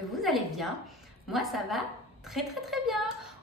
que vous allez bien. Moi, ça va très bien.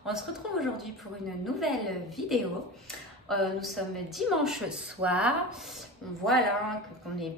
On se retrouve aujourd'hui pour une nouvelle vidéo. Nous sommes dimanche soir. Voilà, qu'on n'est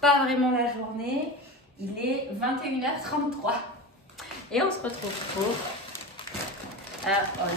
pas vraiment la journée. Il est 21h33. Et on se retrouve pour un haul.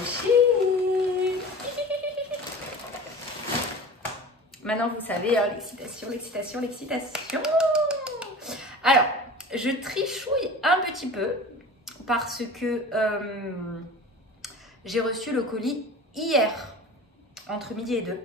Maintenant, vous savez, hein, l'excitation. Alors, je trichouille un petit peu parce que j'ai reçu le colis hier, entre midi et 2.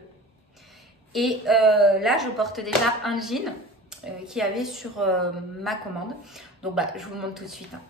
Et là, je porte déjà un jean qu'il y avait sur ma commande. Donc, bah, je vous le montre tout de suite. Hein.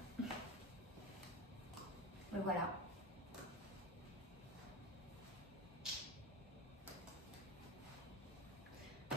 Voilà.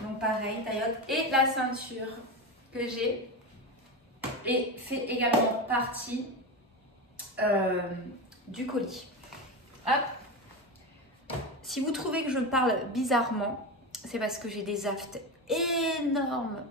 Donc, pareil, taille haute. Et la ceinture que j'ai et fait également partie du colis. Hop. Si vous trouvez que je parle bizarrement, c'est parce que j'ai des aftes énormes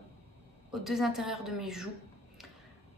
aux deux intérieurs de mes joues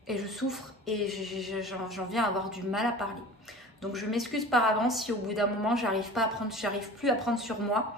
et je souffre et j'en viens à avoir du mal à parler. Donc je m'excuse par avance si au bout d'un moment j'arrive plus à prendre sur moi.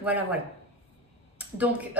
Voilà. Donc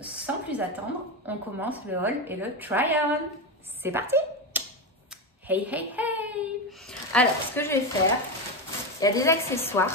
sans plus attendre, on commence le haul et le try-on. C'est parti! Hey! Alors, ce que je vais faire, il y a des accessoires.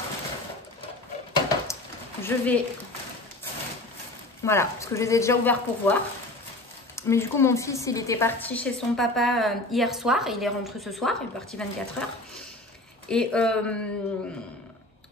Je vais... Voilà, parce que je les ai déjà ouverts pour voir. Mais du coup, mon fils, il était parti chez son papa hier soir. Et il est rentré ce soir, il est parti 24 heures. Et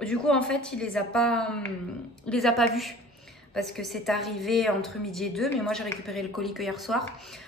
du coup, en fait, il les a pas vus. Parce que c'est arrivé entre midi et 2, mais moi j'ai récupéré le colis que hier soir.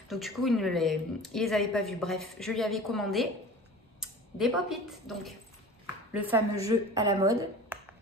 Donc du coup, il les avait pas vus. Bref, je lui avais commandé des Pop-It. Donc le fameux jeu à la mode,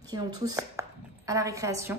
qui ont tous à la récréation.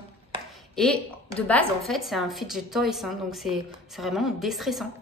Et de base, en fait, c'est un fidget toys, hein, donc c'est vraiment déstressant.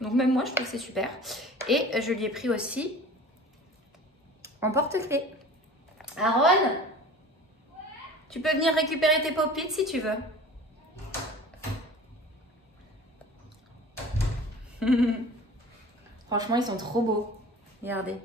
Donc même moi, je trouve que c'est super. Et je lui ai pris aussi en porte-clés. Aaron, tu peux venir récupérer tes Pop-It si tu veux. Franchement, ils sont trop beaux. Regardez.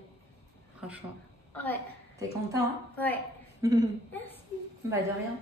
Franchement. Ouais. T'es content, hein? Ouais. Merci. Bah, de rien.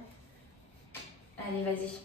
Allez, vas-y.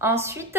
Ensuite,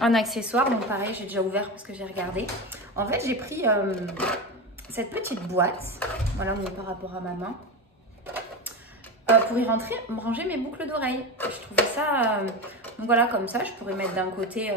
un accessoire. Donc, pareil, j'ai déjà ouvert parce que j'ai regardé. En fait, j'ai pris cette petite boîte. Voilà, par rapport à ma main. Pour y ranger mes boucles d'oreilles. Je trouvais ça... donc voilà, comme ça, je pourrais mettre d'un côté...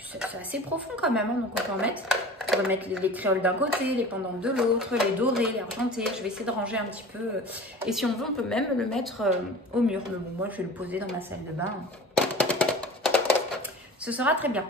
c'est assez profond quand même, hein, donc on peut en mettre. On pourrait mettre les créoles d'un côté, les pendantes de l'autre, les dorés, les argentés. Je vais essayer de ranger un petit peu. Et si on veut, on peut même le mettre au mur. Mais bon, moi, je vais le poser dans ma salle de bain. Ce sera très bien.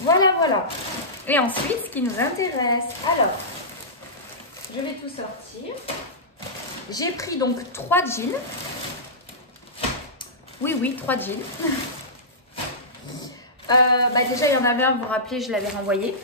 Voilà. Et ensuite, ce qui nous intéresse. Alors, je vais tout sortir. J'ai pris donc 3 jeans. Oui, 3 jeans. Déjà, il y en avait un, vous vous rappelez, je l'avais renvoyé.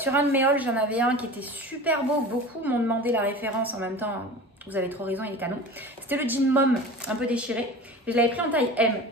Sur un de mes hauls, j'en avais un qui était super beau. Beaucoup m'ont demandé la référence en même temps. Vous avez trop raison, il est canon. C'était le jean mom, un peu déchiré. Et je l'avais pris en taille M.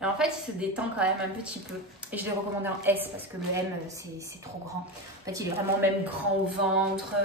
Et en fait, il se détend quand même un petit peu. Et je l'ai recommandé en S parce que le M, c'est trop grand. En fait, il est vraiment même grand au ventre.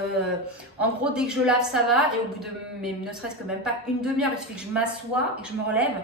En gros, dès que je lave, ça va. Et au bout de, ne serait-ce que même pas une demi-heure, il suffit que je m'assois et que je me relève.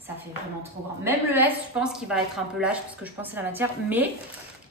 Ça fait vraiment trop grand. Même le S, je pense qu'il va être un peu lâche parce que je pense que c'est la matière. Mais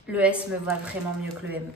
le S me va vraiment mieux que le M.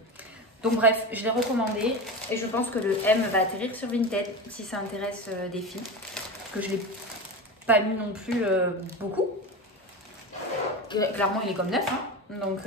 Donc bref, je l'ai recommandé. Et je pense que le M va atterrir sur Vinted si ça intéresse des filles. Parce que je ne l'ai pas mis non plus beaucoup. Clairement, il est comme neuf. Hein. Donc,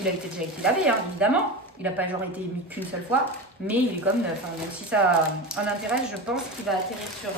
il a déjà été lavé, hein, évidemment. Il n'a pas genre été mis qu'une seule fois. Mais il est comme neuf. Hein. Donc, si ça en intéresse, je pense qu'il va atterrir sur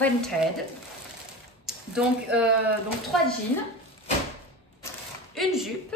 Vinted. Donc 3 jeans. Une jupe.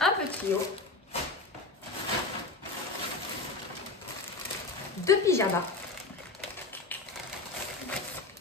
Un petit haut. 2 pyjamas.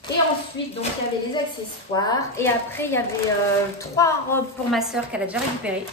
Et ensuite, donc, il y avait les accessoires. Et après, il y avait 3 robes pour ma soeur qu'elle a déjà récupérées.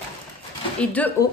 Et 2 hauts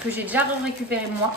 que j'ai déjà récupéré moi.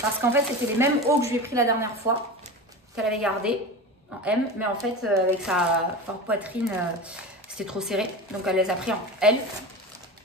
Parce qu'en fait, c'était les mêmes hauts que je lui ai pris la dernière fois. Qu'elle avait gardé. en M. Mais en fait, avec sa forte poitrine, c'était trop serré. Donc, elle les a pris en L.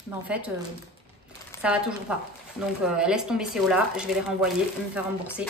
Mais en fait, ça va toujours pas. Donc, elle laisse tomber ces hauts-là. Je vais les renvoyer, me faire rembourser.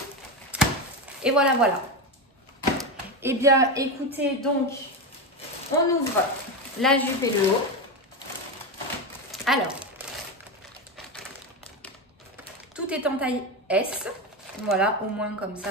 Et voilà, voilà. Eh bien, écoutez, donc, on ouvre la jupe et le haut. Alors, tout est en taille S. Voilà, au moins comme ça,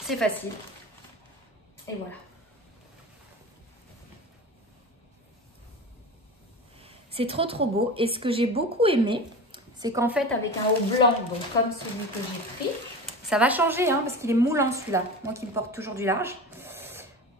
c'est facile. Et voilà. C'est trop trop beau. Et ce que j'ai beaucoup aimé, c'est qu'en fait, avec un haut blanc, donc comme celui que j'ai pris, ça va changer, hein, parce qu'il est moulant celui-là. Moi qui me porte toujours du large.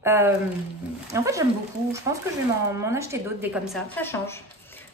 Et en fait, j'aime beaucoup. Je pense que je vais m'en acheter d'autres, des comme ça. Ça change.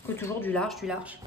Que toujours du large, du large.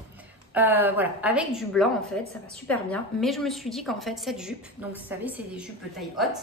Voilà, avec du blanc en fait, ça va super bien. Mais je me suis dit qu'en fait, cette jupe, donc vous savez, c'est des jupes taille haute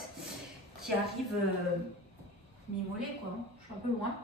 qui arrivent mi-mollet quoi. Je suis un peu loin.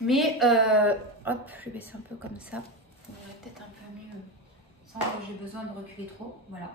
Mais, hop, je vais baisser un peu comme ça. On verrait peut-être un peu mieux sans que j'ai besoin de reculer trop. Voilà.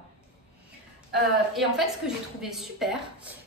Et en fait, ce que j'ai trouvé super,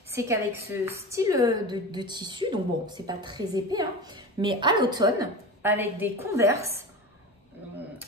c'est qu'avec ce style de tissu, donc bon, c'est pas très épais, hein, mais à l'automne, avec des Converse,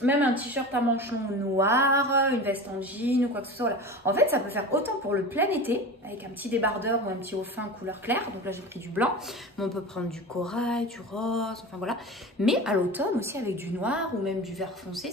même un t-shirt à manches longs noir, une veste en jean ou quoi que ce soit. Voilà. En fait, ça peut faire autant pour le plein été, avec un petit débardeur ou un petit haut fin couleur claire. Donc là, j'ai pris du blanc, mais on peut prendre du corail, du rose, enfin voilà. Mais à l'automne aussi, avec du noir ou même du vert foncé,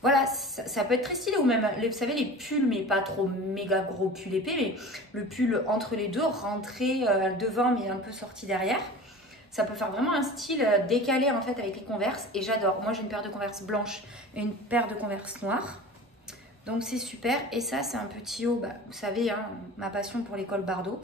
voilà, ça peut être très stylé. Ou même, vous savez, les pulls, mais pas trop méga gros pull épais, mais le pull entre les deux, rentré devant, mais un peu sorti derrière. Ça peut faire vraiment un style décalé en fait avec les Converse et j'adore. Moi j'ai une paire de Converse blanche et une paire de Converse noires. Donc c'est super. Et ça c'est un petit haut, bah, vous savez, hein, ma passion pour les cols Bardot.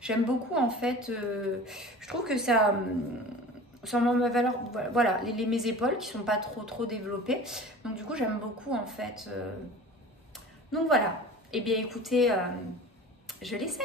J'aime beaucoup en fait, je trouve que ça ma valeur, voilà, mes épaules qui sont pas trop développées. Donc du coup j'aime beaucoup en fait. Donc voilà. Et bien écoutez, je l'essaye.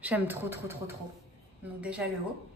J'aime trop. Donc déjà le haut.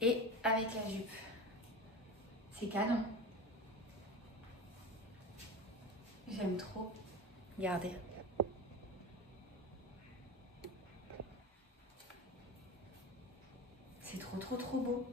Et avec la jupe. C'est canon. J'aime trop. Regardez. C'est trop beau.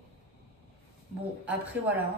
Bon, après voilà,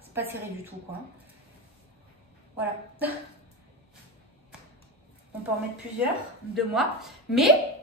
c'est pas serré du tout quoi. Voilà. On peut en mettre plusieurs, 2 mois. Mais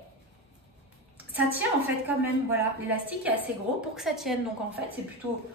ça tient en fait quand même. Voilà, l'élastique est assez gros pour que ça tienne. Donc en fait, c'est plutôt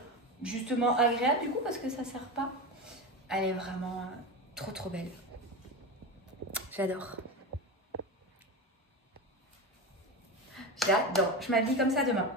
justement agréable du coup parce que ça ne serre pas. Elle est vraiment trop belle. J'adore. J'adore. Je m'habille comme ça demain.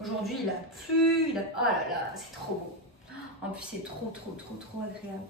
Aujourd'hui, il a plu. Oh là là, c'est trop beau. En plus, c'est trop agréable.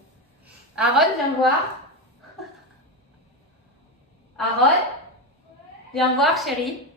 Aaron, viens me voir. Aaron, viens me voir, chérie.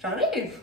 J'arrive.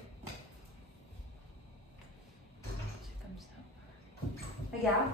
C'est comme ça. Regarde.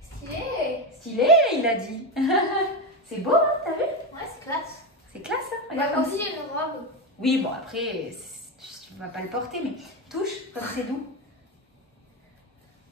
Stylé. Stylé, il a dit. C'est beau, hein, t'as vu? Ouais, c'est classe. C'est classe, hein? Regarde, Regarde aussi une robe. Oui, bon, après, tu vas pas le porter, mais touche, comme c'est doux.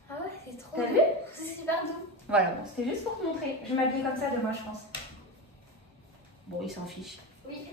Ah ouais, c'est trop. T'as vu? C'est super doux. Voilà, bon, c'était juste pour te montrer. Je vais m'habiller comme ça demain, je pense. Bon, il s'en fiche. Oui.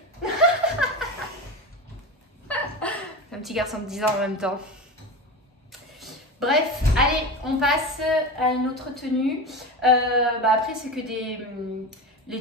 Un petit garçon de 10 ans en même temps. Bref, allez, on passe à une autre tenue. Après, c'est que les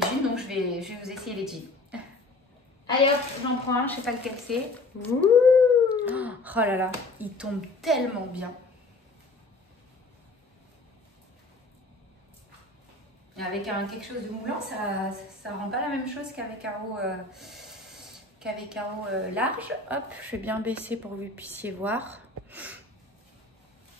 jeans, donc je vais vous essayer les jeans. Allez hop, j'en prends un, je sais pas lequel c'est. Oh là là, il tombe tellement bien. Et avec quelque chose de moulant, ça rend pas la même chose qu'avec un haut, large. Hop, je vais bien baisser pour que vous puissiez voir.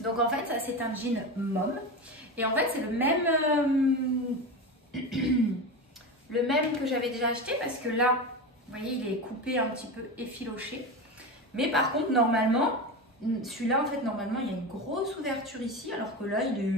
Donc en fait, ça c'est un jean mom. Et en fait, c'est le même que j'avais déjà acheté parce que là, vous voyez, il est coupé un petit peu effiloché. Mais par contre, normalement, celui-là, en fait, normalement, il y a une grosse ouverture ici, alors que là, il est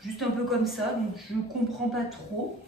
juste un peu comme ça. Donc, je comprends pas trop.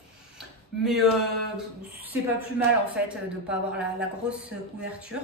Mais c'est pas plus mal, en fait, de ne pas avoir la grosse ouverture.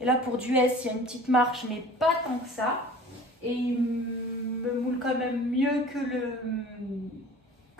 Et là, pour du S, il y a une petite marge, mais pas tant que ça. Et il me moule quand même mieux que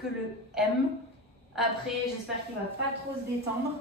le M. Après, j'espère qu'il ne va pas trop se détendre.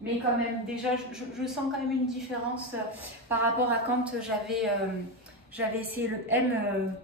Mais quand même, déjà, je sens quand même une différence par rapport à quand j'avais essayé le M.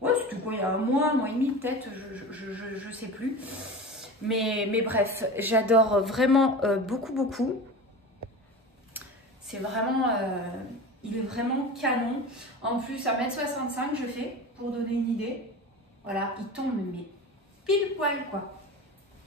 Ouais, c'était quoi, il y a un mois et demi peut-être, je sais plus. Mais bref, j'adore vraiment beaucoup, beaucoup. C'est vraiment, il est vraiment canon. En plus, 1m65 je fais, pour donner une idée. Voilà, il tombe mais pile poil quoi.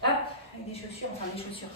Hop, avec des chaussures, enfin des chaussures.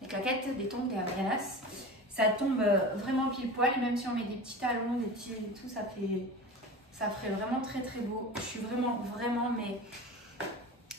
Des claquettes, des tongs, des Havaianas. Ça tombe vraiment pile poil. Et même si on met des petits talons, des petits et tout, ça ferait vraiment très très beau. Je suis vraiment, mais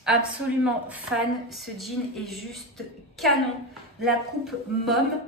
absolument fan. Ce jean est juste canon. La coupe mom,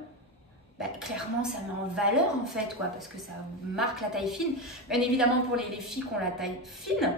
bah, clairement ça met en valeur en fait quoi, parce que ça marque la taille fine. Bien évidemment pour les filles qui ont la taille fine.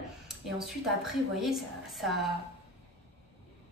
Et ensuite après, vous voyez, ça...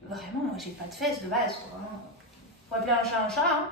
Vraiment, moi j'ai pas de fesses de base quoi. Faut appeler un chat, hein.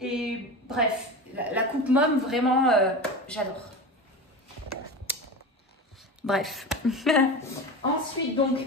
Et bref, la coupe mom, vraiment, j'adore. Bref. Ensuite, donc,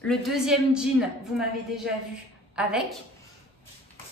le deuxième jean, vous m'avez déjà vu avec.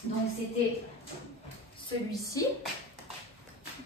Donc, c'était celui-ci,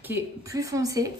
qui est plus foncé,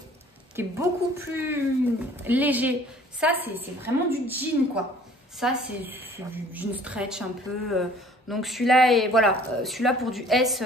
qui est beaucoup plus léger. Ça, c'est vraiment du jean, quoi. Ça, c'est du jean stretch un peu... Donc celui-là est voilà, celui-là pour du S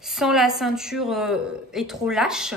sans la ceinture est trop lâche.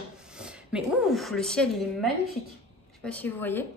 Mais ouf, le ciel il est magnifique. Je sais pas si vous voyez.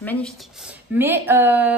Magnifique. Mais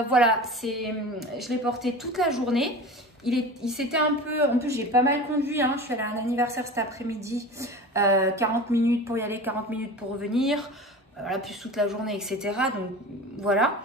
voilà, je l'ai porté toute la journée. Il s'était un peu, en plus j'ai pas mal conduit, hein. Je suis allée à un anniversaire cet après-midi, 40 minutes pour y aller, 40 minutes pour revenir. Voilà, plus toute la journée, etc. Donc voilà,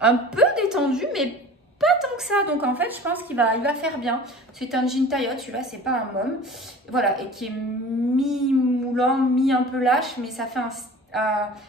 un peu détendu, mais pas tant que ça, donc en fait je pense qu'il va faire bien. C'est un jean taillotte, celui-là c'est pas un mom. Voilà, et qui est mi-moulant, mi un peu lâche, mais ça fait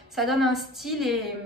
ça donne un style et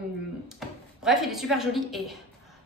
bref, il est super joli et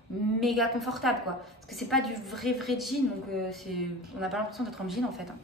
méga confortable quoi. Parce que c'est pas du vrai jean, donc on n'a pas l'impression d'être en jean en fait. Hein.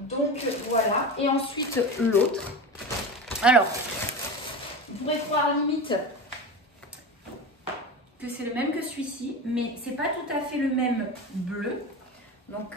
Donc voilà, et ensuite l'autre. Alors, vous pourrez croire limite que c'est le même que celui-ci, mais c'est pas tout à fait le même bleu. Donc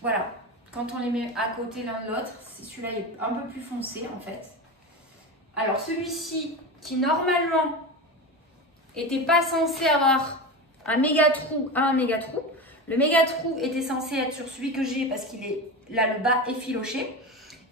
voilà, quand on les met à côté l'un de l'autre, celui-là est un peu plus foncé en fait. Alors celui-ci qui normalement était pas censé avoir un méga trou à un méga trou. Le méga trou était censé être sur celui que j'ai parce qu'il est là, le bas est filoché,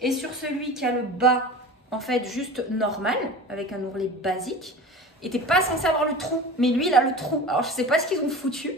et sur celui qui a le bas en fait juste normal avec un ourlet basique. Était pas censé avoir le trou, mais lui il a le trou. Alors je sais pas ce qu'ils ont foutu.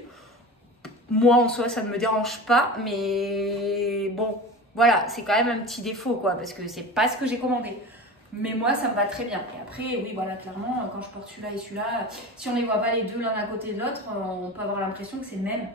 Moi en soi ça ne me dérange pas, mais bon voilà, c'est quand même un petit défaut quoi, parce que c'est pas ce que j'ai commandé. Mais moi ça me va très bien. Et après oui voilà, clairement quand je porte celui-là et celui-là, si on les voit pas les deux l'un à côté de l'autre, on peut avoir l'impression que c'est le même,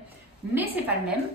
mais c'est pas le même.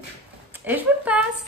Et je vous le passe.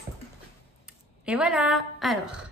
Et voilà. Alors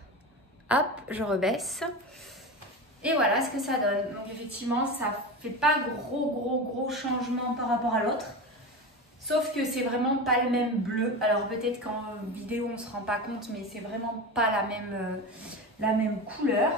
hop, je rebaisse. Et voilà ce que ça donne. Donc effectivement, ça fait pas gros changement par rapport à l'autre. Sauf que c'est vraiment pas le même bleu. Alors peut-être qu'en vidéo on se rend pas compte, mais c'est vraiment pas la même couleur.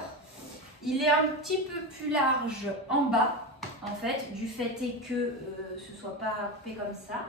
Il est un petit peu plus large en bas, en fait, du fait est que ce soit pas coupé comme ça.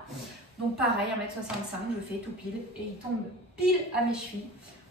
Donc pareil, 1m65, je fais tout pile et il tombe pile à mes chevilles.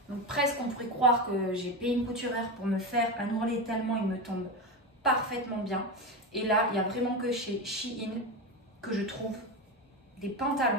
Donc presque on pourrait croire que j'ai payé une couturière pour me faire un ourlet tellement il me tombe parfaitement bien. Et là, il n'y a vraiment que chez Shein que je trouve des pantalons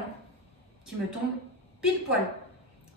qui me tombent pile poil.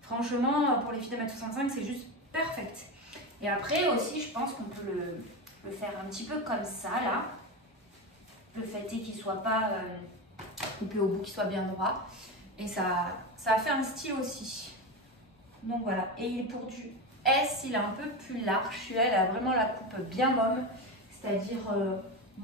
Franchement, pour les filles de 1m65, c'est juste perfect. Et après aussi, je pense qu'on peut le faire un petit peu comme ça, là. Le fait est qu'il ne soit pas coupé au bout, qu'il soit bien droit. Et ça a fait un style aussi. Donc voilà, et pour du S, il est un peu plus large. Celui-là, il a vraiment la coupe bien môme, c'est-à-dire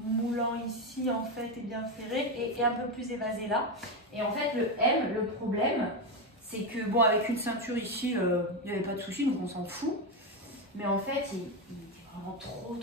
moulant ici en fait et bien serré et un peu plus évasé là. Et en fait, le M, le problème, c'est que bon, avec une ceinture ici, il n'y avait pas de souci, donc on s'en fout. Mais en fait, il était vraiment trop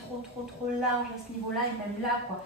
large à ce niveau-là et même là, quoi.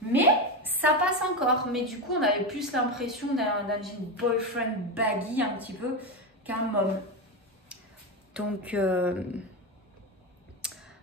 Mais ça passe encore. Mais du coup, on avait plus l'impression d'un jean boyfriend baggy un petit peu qu'un mom.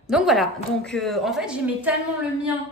Donc voilà, donc en fait j'aimais tellement le mien,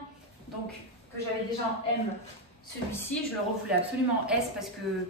donc que j'avais déjà en M, celui-ci, je le revoulais absolument en S parce que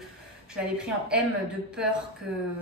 je l'avais pris en M de peur que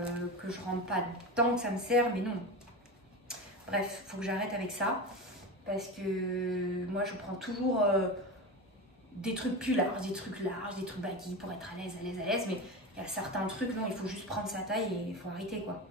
je rentre pas dedans, que ça me sert, mais non. Bref, il faut que j'arrête avec ça parce que moi je prends toujours des trucs plus larges, des trucs baggy pour être à l'aise, mais il y a certains trucs, non, il faut juste prendre sa taille et il faut arrêter quoi.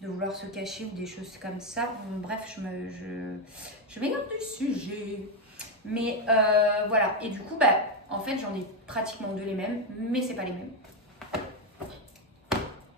De vouloir se cacher ou des choses comme ça. Bon, bref, je m'égare du sujet. Mais voilà. Et du coup, bah, en fait, j'en ai pratiquement deux les mêmes, mais c'est pas les mêmes.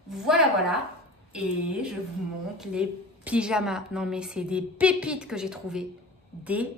Voilà, voilà. Et je vous montre les pyjamas. Non, mais c'est des pépites que j'ai trouvées. Des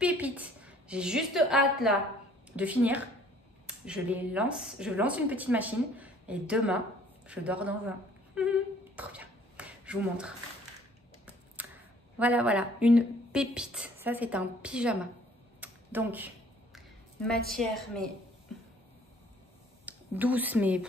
pépites. J'ai juste hâte, là, de finir. Je lance une petite machine. Et demain, je dors dans un... Trop bien. Je vous montre. Voilà, voilà, une pépite. Ça, c'est un pyjama. Donc, matière, mais douce, mais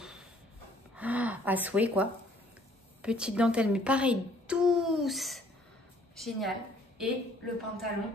à souhait, quoi. Petite dentelle, mais pareil, douce. Génial. Et le pantalon,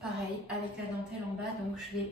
pareil, avec la dentelle en bas. Donc, je vais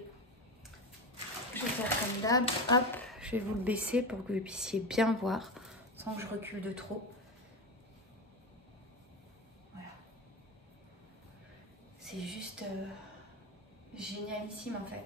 faire comme d'hab. Hop, je vais vous le baisser pour que vous puissiez bien voir, sans que je recule de trop. C'est juste génialissime en fait.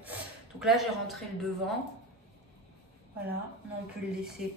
Donc là, j'ai rentré le devant. Voilà, on peut le laisser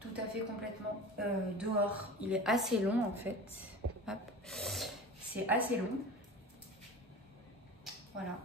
tout à fait complètement dehors. Il est assez long en fait. Hop, c'est assez long. Voilà,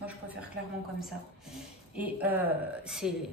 moi je préfère clairement comme ça. Et c'est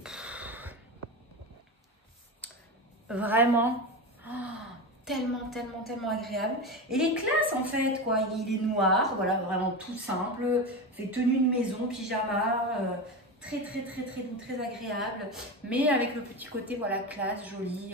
vraiment... tellement agréable. Et les classes en fait, quoi. Il est noir, voilà, vraiment tout simple. Fait tenue de maison, pyjama, très doux, très agréable. Mais avec le petit côté, voilà, classe, joli,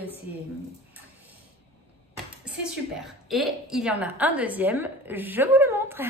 c'est super. Et il y en a un deuxième, je vous le montre.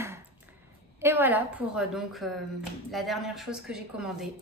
Et voilà pour la dernière chose que j'ai commandée.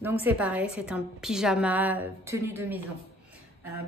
Donc c'est pareil, c'est un pyjama tenue de maison.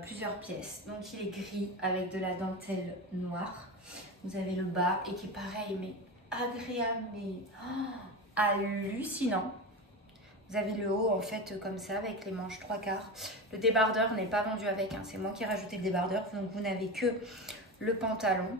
Plusieurs pièces. Donc il est gris avec de la dentelle noire. Vous avez le bas et qui est pareil mais agréable mais hallucinant. Vous avez le haut en fait comme ça avec les manches 3/4. Le débardeur n'est pas vendu avec, hein. C'est moi qui ai rajouté le débardeur. Donc vous n'avez que le pantalon,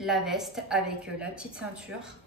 la veste avec la petite ceinture.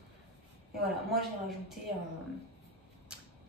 Et voilà, moi j'ai rajouté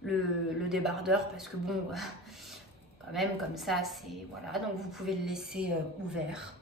le débardeur parce que bon... même comme ça, c'est voilà, donc vous pouvez le laisser ouvert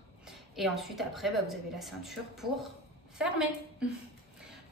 et ensuite après bah, vous avez la ceinture pour fermer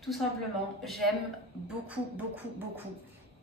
tout simplement. J'aime beaucoup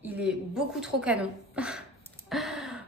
il est beaucoup trop canon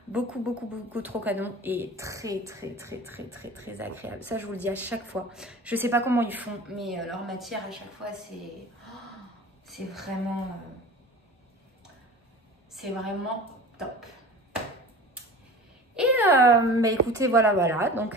beaucoup trop canon et très agréable. Ça je vous le dis à chaque fois, je sais pas comment ils font mais leur matière à chaque fois c'est vraiment top. Et bah écoutez, voilà. Donc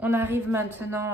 on arrive maintenant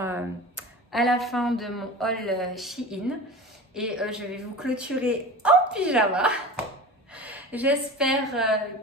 à la fin de mon haul Shein. Et je vais vous clôturer en pyjama. J'espère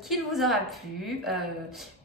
qu'il vous aura plu.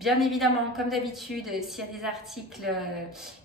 Bien évidemment, comme d'habitude, s'il y a des articles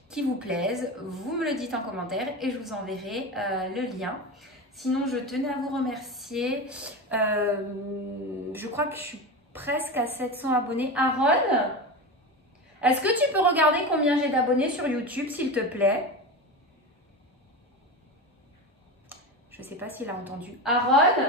qui vous plaisent, vous me le dites en commentaire et je vous enverrai le lien. Sinon, je tenais à vous remercier. Je crois que je suis presque à 700 abonnés. Aaron, est-ce que tu peux regarder combien j'ai d'abonnés sur YouTube, s'il te plaît? Je ne sais pas s'il a entendu. Aaron,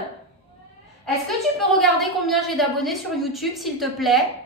est-ce que tu peux regarder combien j'ai d'abonnés sur YouTube, s'il te plaît?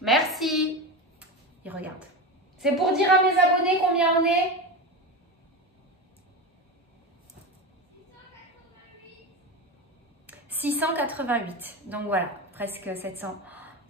Merci. Il regarde. C'est pour dire à mes abonnés combien on est? 688. Donc voilà, presque 700.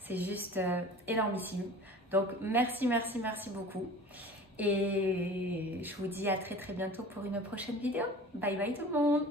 C'est juste énormissime. Donc merci beaucoup. Et je vous dis à très bientôt pour une prochaine vidéo. Bye bye tout le monde.